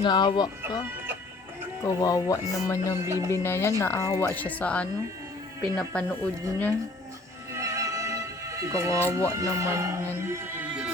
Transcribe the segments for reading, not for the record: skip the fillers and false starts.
Naawa ka. Kawawa naman yung bibi na yan. Naawa siya sa pinapanood niya. Kawawa naman yan.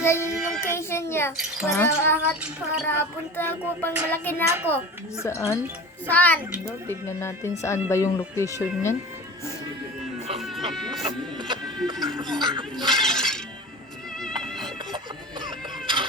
Ganyan yung location niya. Para punta ako pang malaki na ako. Saan? Saan? Daw, tignan natin saan ba yung location niyan.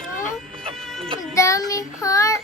Oh, ang dami heart.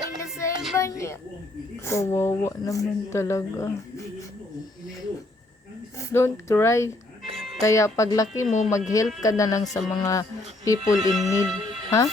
Ang nasa iba niya. Kawawa naman talaga. Don't cry. Kaya paglaki mo, mag-help ka na lang sa mga people in need. Ha?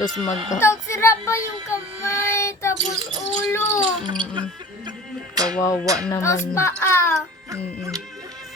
Tapos Tapos sira pa yung kamay. Tapos ulo. Kawawa naman. Tapos paa.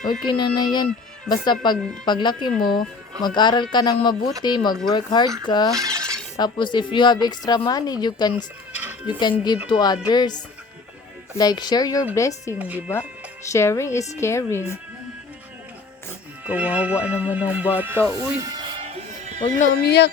Okay na yan. Basta paglaki mo, mag-aral ka ng mabuti, mag-work hard ka. Tapos if you have extra money, you can give to others. Like share your blessing, di ba? Sharing is caring. Kawawa naman ng bata. Uy, wag na umiyak.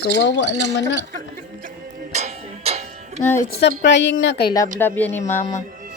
Kawawa naman na. Stop crying na. Kay love yan ni mama.